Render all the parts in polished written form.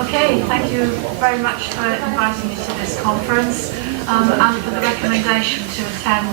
Okay, thank you very much for inviting me to this conference and for the recommendation to attend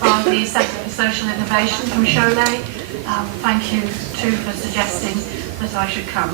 by the Centre for Social Innovation from Hale. Thank you too for suggesting that I should come.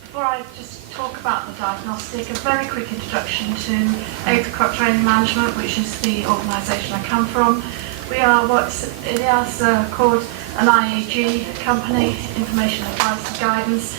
Before I just talk about the diagnostic, a very quick introduction to Apricot Training Management, which is the organisation I come from. We are what is called an IAG company, Information Advice and Guidance,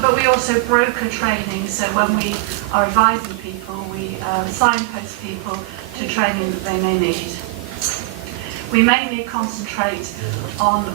but we also broker training, so when we are advising people, we signpost people to training that they may need. We mainly concentrate on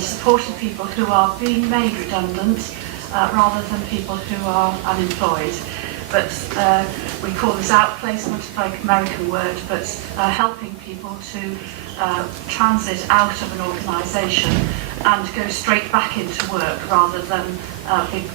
supporting people who are being made redundant rather than people who are unemployed. But we call this outplacement, a very American word, but helping people to transit out of an organisation and go straight back into work rather than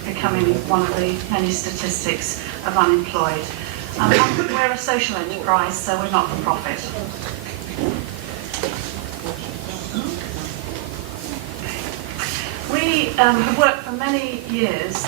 becoming one of the many statistics of unemployed. We're a social enterprise, so we're not for profit. We have worked for many years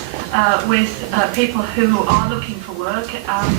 with people who are looking for work, and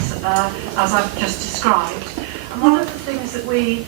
as I've just described. And one of the things that we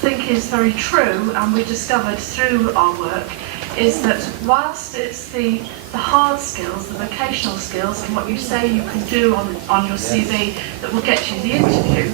think is very true, and we discovered through our work, is that whilst it's the hard skills, the vocational skills, and what you say you can do on your CV that will get you the interview,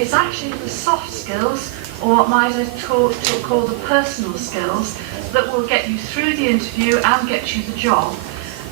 it's actually the soft skills, or what might call the personal skills, that will get you through the interview and get you the job.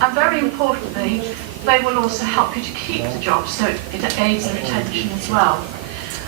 And very importantly, they will also help you to keep the job, so it aids in retention as well.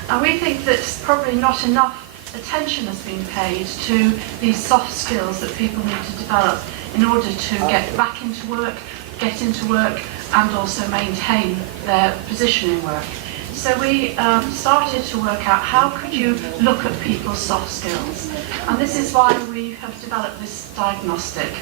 And we think that probably not enough attention has been paid to these soft skills that people need to develop in order to get back into work, get into work, and also maintain their position in work. So we started to work out how could you look at people's soft skills. And this is why we have developed this diagnostic.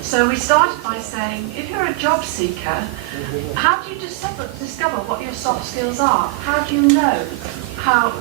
So we started by saying, if you're a job seeker, how do you discover what your soft skills are? How do you know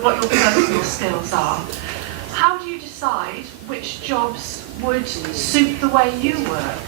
what your personal skills are? How do you decide which jobs would suit the way you work?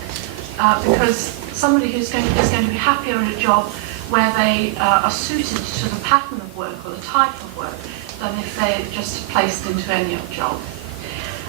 Because somebody is going to be happier in a job where they are suited to the pattern of work or the type of work than if they're just placed into any old job.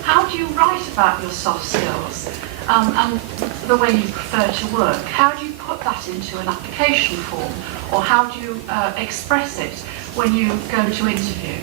How do you write about your soft skills and the way you prefer to work? How do you put that into an application form, or how do you express it when you go to interview?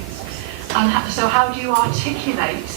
And so how do you articulate,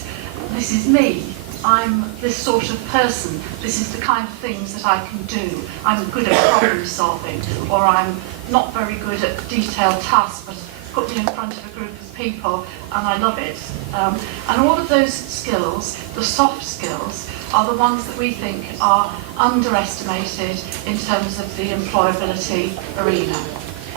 this is me, I'm this sort of person, this is the kind of things that I can do, I'm good at problem solving, or I'm not very good at detailed tasks, but put me in front of a group of people and I love it. And all of those skills, the soft skills, are the ones that we think are underestimated in terms of the employability arena.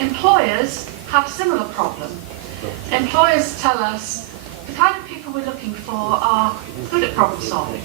Employers have a similar problem. Employers tell us the kind of people we're looking for are good at problem solving.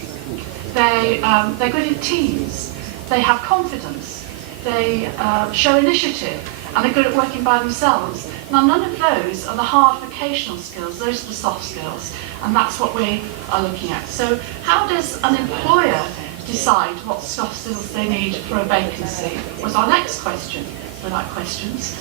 They're good in teams. They have confidence. They show initiative, and they're good at working by themselves. Now, none of those are the hard vocational skills. Those are the soft skills, and that's what we are looking at. So how does an employer decide what soft skills they need for a vacancy was our next question. We like questions.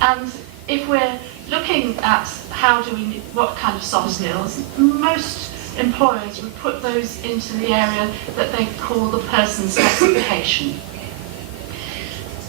And if we're looking at what kind of soft skills, most employers would put those into the area that they call the person specification.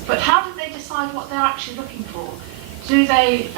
But how do they decide what they're actually looking for? Do they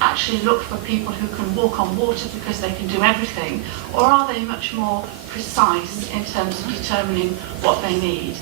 actually look for people who can walk on water because they can do everything, or are they much more precise in terms of determining what they need?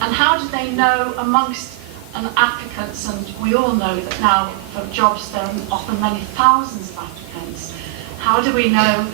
And how do they know amongst applicants, and we all know that now for jobs there are often many thousands of applicants, how do we know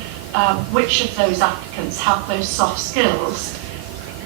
which of those applicants have those soft skills?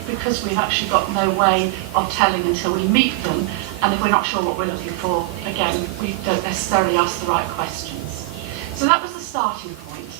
Because we've actually got no way of telling until we meet them, and if we're not sure what we're looking for, again, we don't necessarily ask the right questions. So that was the starting point.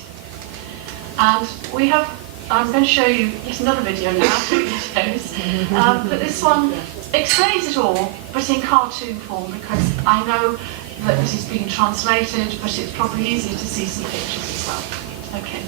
And we have, I'm going to show you just another video now, 2 videos, but this one explains it all, but in cartoon form, because I know that this is being translated, but it's probably easier to see some pictures as well. Okay.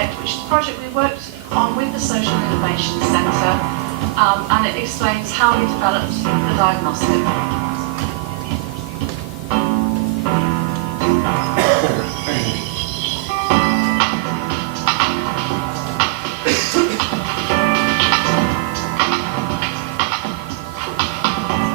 project, which is a project we worked on with the Social Innovation Centre, and it explains how we developed the diagnostic.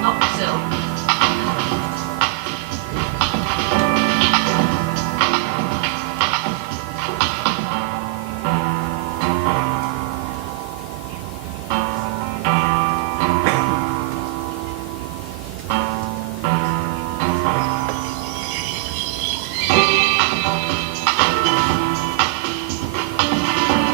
Not Brazil.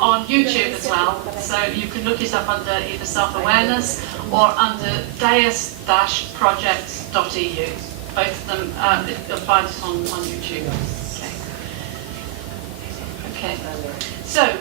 On YouTube as well, so you can look it up under either self-awareness or under deus-projects.eu. Both of them, you'll find it on YouTube. Okay. So,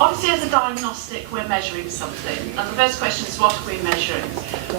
obviously as a diagnostic we're measuring something, and the first question is what are we measuring?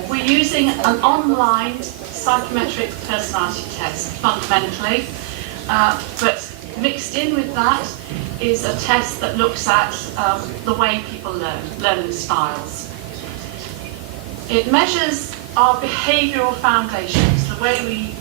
We're using an online psychometric personality test fundamentally, but mixed in with that is a test that looks at the way people learning styles. It measures our behavioural foundations, the way we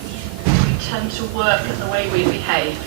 tend to work and the way we behave.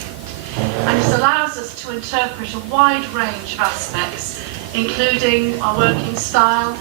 And it allows us to interpret a wide range of aspects, including our working style,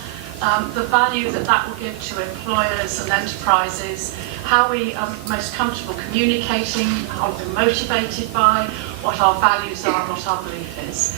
the value that will give to employers and enterprises, how we are most comfortable communicating, how we're motivated by, what our values are, what our belief is.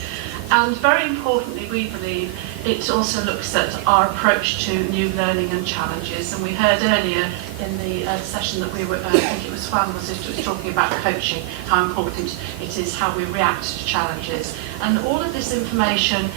And very importantly, we believe it also looks at our approach to new learning and challenges. And we heard earlier in the session that we were, I think it was Juan was talking about coaching, how important it is how we react to challenges. And all of this information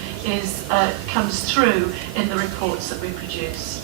comes through in the reports that we produce.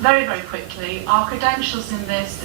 Very, very quickly, our credentials in this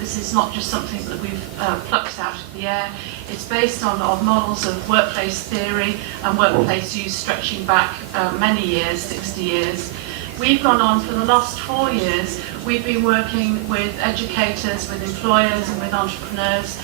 is not just something that we've plucked out of the air. It's based on models of workplace theory and workplace use stretching back many years, 60 years. We've gone on for the last 4 years. We've been working with educators, with employers and with entrepreneurs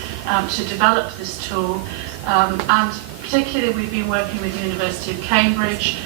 to develop this tool. And particularly we've been working with the University of Cambridge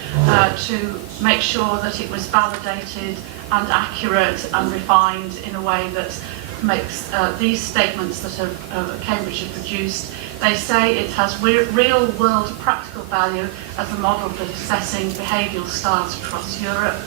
to make sure that it was validated and accurate and refined in a way that makes these statements that Cambridge have produced. They say it has real-world practical value as a model for assessing behavioural styles across Europe,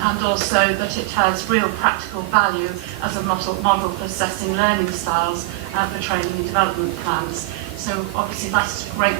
and also that it has real practical value as a model for assessing learning styles for training and development plans. So obviously that's a great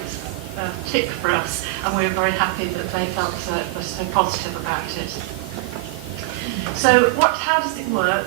tip for us, and we were very happy that they felt were so positive about it. So how does it work?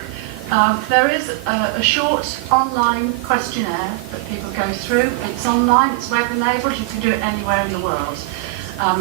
There is a short online questionnaire that people go through. It's online, it's web enabled, you can do it anywhere in the world.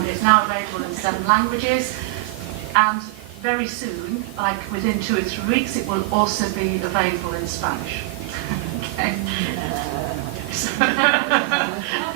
It's now available in 7 languages, and very soon, like within 2 or 3 weeks, it will also be available in Spanish. Okay.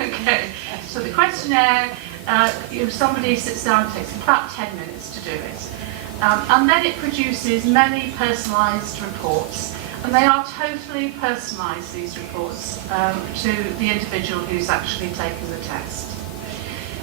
Okay. So the questionnaire, somebody sits down, it takes about 10 minutes to do it. And then it produces many personalised reports, and they are totally personalised, these reports, to the individual who's actually taken the test.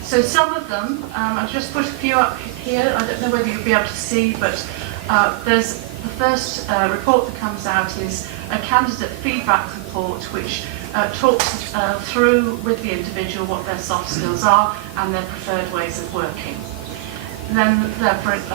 So some of them, I've just put a few up here. I don't know whether you'll be able to see, but there's the first report that comes out is a candidate feedback report, which talks through with the individual what their soft skills are and their preferred ways of working. Then,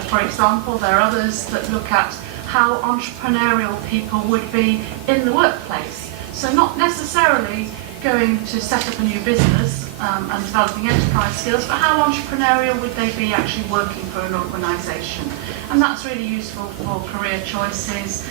for example, there are others that look at how entrepreneurial people would be in the workplace. So not necessarily going to set up a new business and developing enterprise skills, but how entrepreneurial would they be actually working for an organisation. And that's really useful for career choices,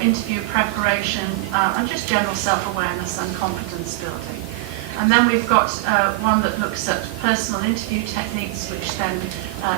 interview preparation, and just general self-awareness and confidence building. And then we've got one that looks at personal interview techniques, which then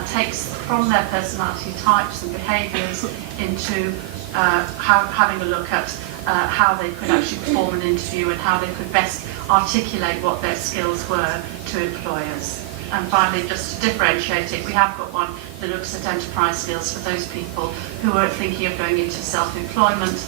takes from their personality types and behaviours into having a look at how they could actually perform an interview and how they could best articulate what their skills were to employers. And finally, just to differentiate it, we have got one that looks at enterprise skills for those people who are thinking of going into self-employment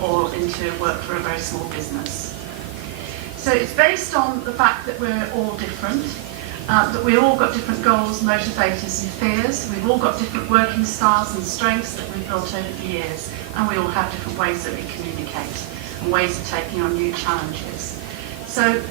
or into work for a very small business. So it's based on the fact that we're all different, that we've all got different goals, motivators and fears. We've all got different working styles and strengths that we've built over the years, and we all have different ways that we communicate and ways of taking on new challenges. So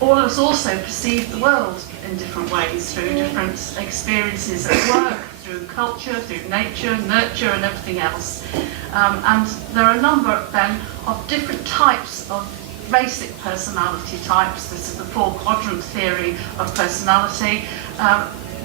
all of us also perceive the world in different ways through different experiences at work, through culture, through nature, nurture and everything else. And there are a number then of different types of basic personality types. This is the 4-quadrant theory of personality,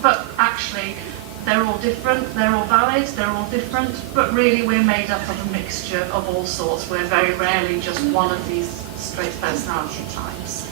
but actually they're all different, they're all valid, they're all different, but really we're made up of a mixture of all sorts. We're very rarely just one of these straight personality types.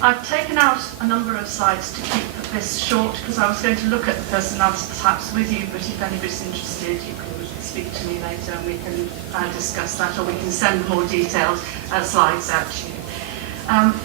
I've taken out a number of slides to keep this short because I was going to look at the personality types with you, but if anybody's interested, you can speak to me later and we can discuss that, or we can send more detailed slides out to you.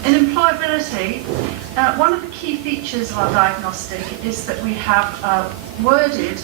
In employability, one of the key features of our diagnostic is that we have worded,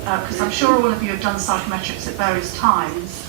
because I'm sure all of you have done psychometrics at various times,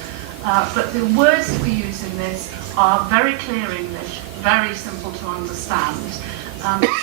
but the words that we use in this are very clear English, very simple to understand.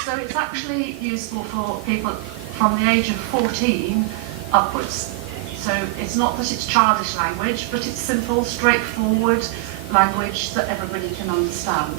So it's actually useful for people from the age of 14 upwards. So it's not that it's childish language, but it's simple, straightforward language that everybody can understand,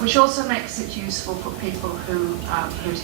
which also makes it useful for people who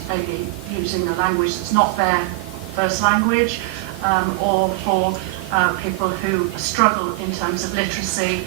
may be using a language that's not their first language, or for people who struggle in terms of literacy,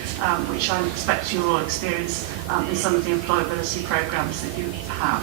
which I expect you will experience in some of the employability programs that you have.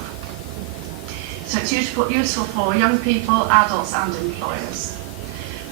So it's useful for young people, adults and employers.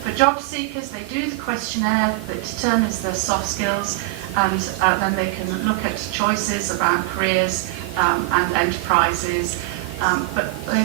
For job seekers, they do the questionnaire that determines their soft skills, and then they can look at choices about careers and enterprises. But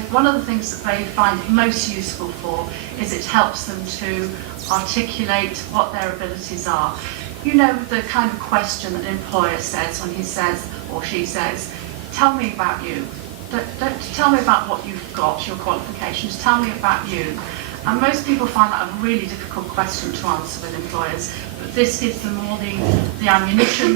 one of the things that they find most useful for is it helps them to articulate what their abilities are. You know, the kind of question that an employer says when he says or she says, tell me about you. Don't tell me about what you've got, your qualifications, tell me about you. And most people find that a really difficult question to answer with employers, but this gives them all the ammunition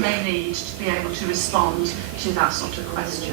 they need to be able to respond to that sort of question.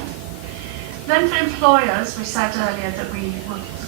Then for employers, we said earlier that the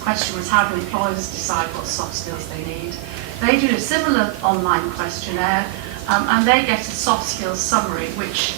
question was how do employers decide what soft skills they need. They do a similar online questionnaire and they get a soft skills summary, which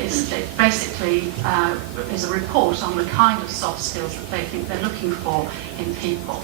is a report on the kind of soft skills that they think they're looking for in people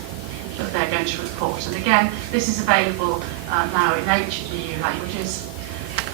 that they're going to report. And again, this is available now in 8 EU languages.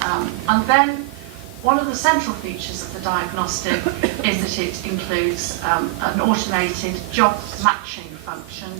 And then one of the central features of the diagnostic is that it includes an automated job matching function.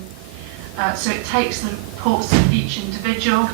So it takes the reports of each individual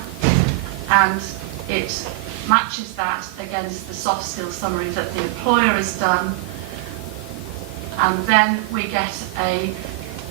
and it matches that against the soft skills summary that the employer has done. And then we get a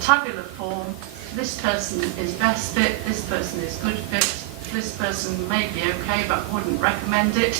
tabular form. This person is best fit, this person is good fit, this person may be okay but wouldn't recommend it,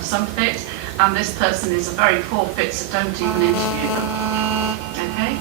some fit, and this person is a very poor fit, so don't even interview them. Okay?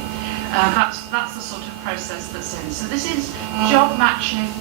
That's the sort of process that's in. So this is job matching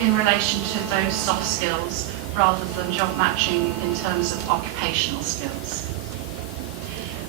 in relation to those soft skills rather than job matching in terms of occupational skills.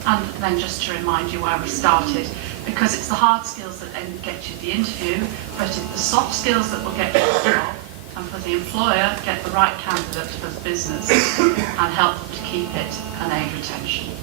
And then just to remind you where we started, because it's the hard skills that then get you the interview, but it's the soft skills that will get you the job, and for the employer, get the right candidate for the business and help them to keep it and aid retention.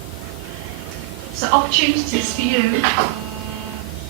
So opportunities for you.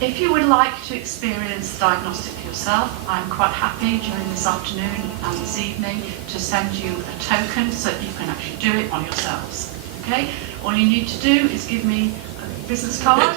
If you would like to experience the diagnostic for yourself, I'm quite happy during this afternoon and this evening to send you a token so that you can actually do it on yourselves. Okay? All you need to do is give me a business card,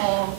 or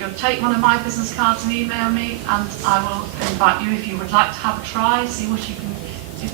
you'll take one of my business cards and email me, and I will invite you if you would like to have a try, see what you can,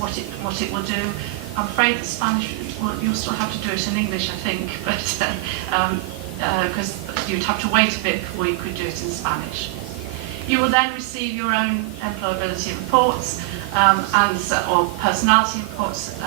what it will do. I'm afraid the Spanish, well, you'll still have to do it in English, I think, but because you'd have to wait a bit before you could do it in Spanish. You will then receive your own employability reports or personality reports,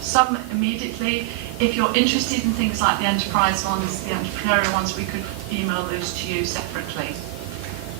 some immediately. If you're interested in things like the enterprise ones, the entrepreneurial ones, we could email those to you separately.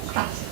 Gracias.